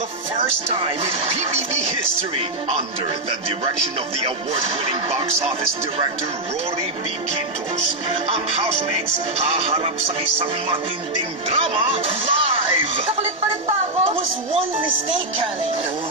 the first time in PBB history, under the direction of the award-winning box office director Rory B. Quintos, ang housemates haharap sa isang matinding drama live! Kapalit-palit pa ako? It was one mistake, Callie. Oo,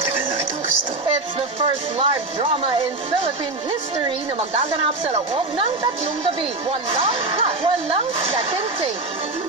tagal na kitang gusto. It's the first live drama in Philippine history na magaganap sa loob ng 3 gabi. Walang cut, walang second take.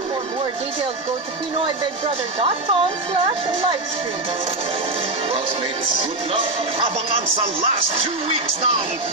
For more details, go to PinoyBigBrother.com/livestream. Housemates, good luck! Abangan sa last 2 weeks ng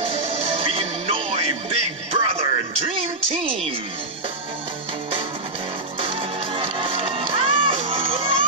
Pinoy Big Brother Dream Team!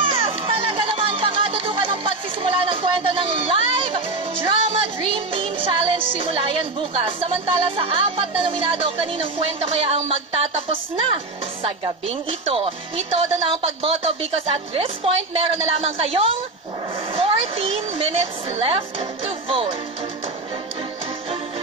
Yes! Talaga naman pangadudukan ng pagsisimula ng kwento ng live drama Dream Team Challenge simula yan bukas. Samantala sa 4 na nominado, kaninong kwento kaya ang magtatapos na sa gabing ito? Itodo na ang pagboto because at this point, meron na lamang kayong 14 minutes left to vote.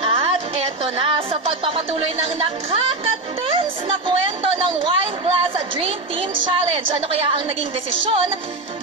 At eto na sa pagpapatuloy ng nakaka-tense na kwento ng Wine Glass Dream Team Challenge. Ano kaya ang naging desisyon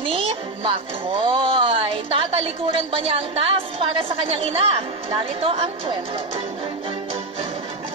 ni McCoy? Tatalikuran ba niya ang task para sa kanyang ina? Narito ang kwento.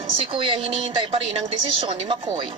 Si Kuya hinihintay pa rin ang desisyon ni McCoy.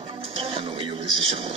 Anong iyong desisyon mo?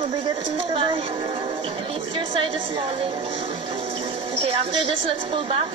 Mabigat dito ba? At least your side is falling. Okay, after this, let's pull back.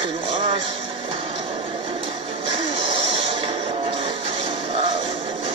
Tulong ka.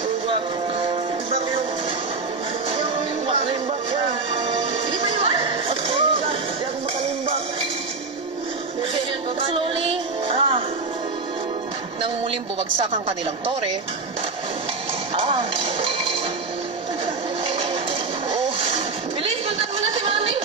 Pull back. Back yung... Makalimbak ka. Sige pa yun? Okay, bigat. Hindi ako makalimbak. Slowly. Nang muling bumagsak ang kanilang tore, Bilis, puntan mo na si Mami.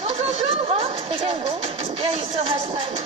Go, go, go. Huh? He can go? Yeah, he still has time.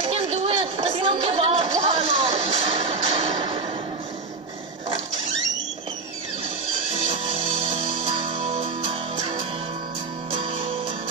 We can do it. Let's not give up.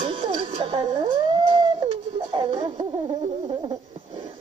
Ito, gusto ka na. Gusto ka na.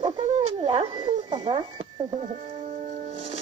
Huwag ka na relax. Ano ka ba?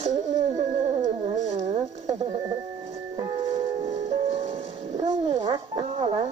Medyo na relax. Ikaw relax. Ano ka ba?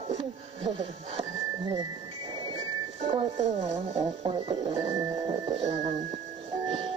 Konti na lang. Konti na lang. Konti na lang.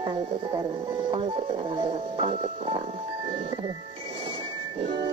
Konti ka lang. Konti na lang. Konti na lang.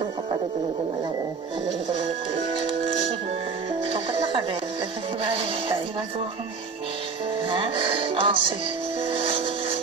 Ang kapatid mo gumalaw. Sabihin ko lang ko. Ba't naka-red? Ginagawa kami. Ha? Oo. Kasi,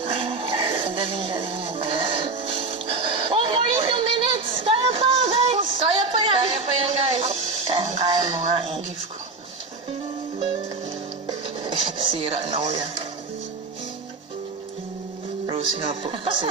ang galing-galing mo kaya. Oh, more than 2 minutes. Kaya pa, guys. kaya pa yan. Kaya pa yan, guys. Kaya mo nga eh. Gift ko. Sira na ko yan. Rose nga po kasi...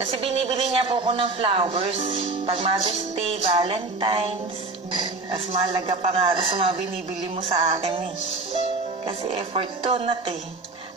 Kasi binibili niya po ako ng flowers. Pag Mother's Day, Valentine's. Mas mahalaga pa nga sa mga binibili mo sa akin eh. Kasi effort to, nak eh.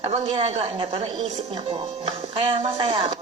Habang ginagawa niya to, naisip niya po ako. Kaya masaya ako.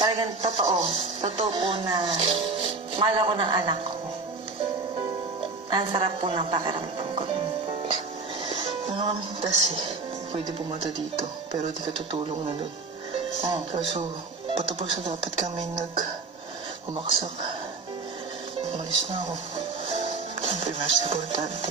Talagang totoo. Totoo po na mahal ako ng anak ko. Ang sarap po ng pakiramdam ko. Ano kami kasi, pwede pumunta dito, pero di ka tutulong na doon. So, patapos na dapat kami umaksak. Umalis na ako. Siyempre, mas importante.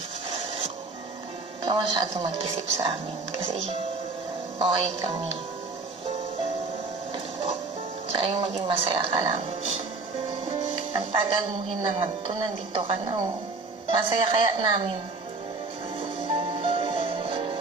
Ikaw masyado mag-isip sa amin kasi okay kami. Tsaka yung maging masaya ka lang. Ang tagal mo hinangad to, nandito ka na oh. Masaya kaya namin.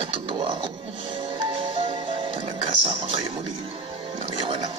Natutuwa ako na nagkasama kayo muli ng iyong anak.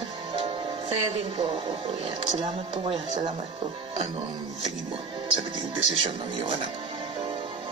Saya din po ako, kuya. Salamat po, kuya. Salamat po. Ano ang tingin mo sa naging desisyon ng iyong anak?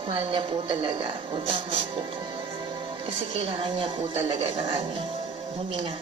Mahal niya po talaga ako. Tama po. Kasi kailangan niya po talaga ng huminga.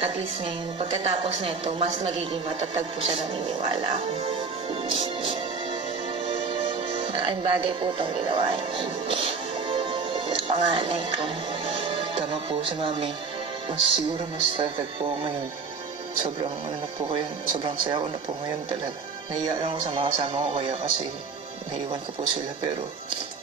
At least ngayon, pagkatapos na ito, mas magiging matatag po siya, naniniwala ako. Ang bagay po itong ginawa niya. Panganay ko. Tama po si Mami. Siguro mas tatag po ako ngayon. Sobrang sobrang saya ko na po ngayon talaga. Nahiya lang ako sa mga kasama ko kaya kasi naiwan ko po sila pero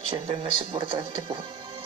Siyempre, mas importante po.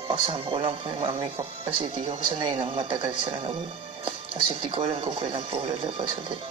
Kasama ko lang po yung mami ko kasi di ako sanay ng matagal sila na wala. Kasi di ko alam kung kailan po ako lalabas ulit.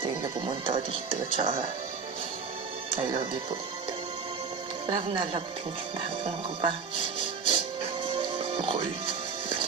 Tingin na pumunta ka dito at saka I love you po. Love na love din kita. Ano ko pa? Makoy,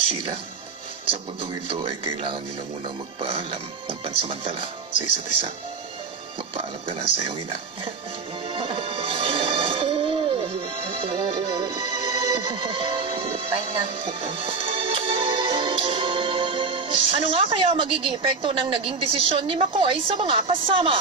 Sheila, sa puntong ito ay kailangan niyo na muna magpaalam ng pansamantala sa isa't isa. Magpaalam ka na sa iyong ina. Bye na. Ano nga kaya magiging epekto ng naging desisyon ni McCoy sa mga kasama?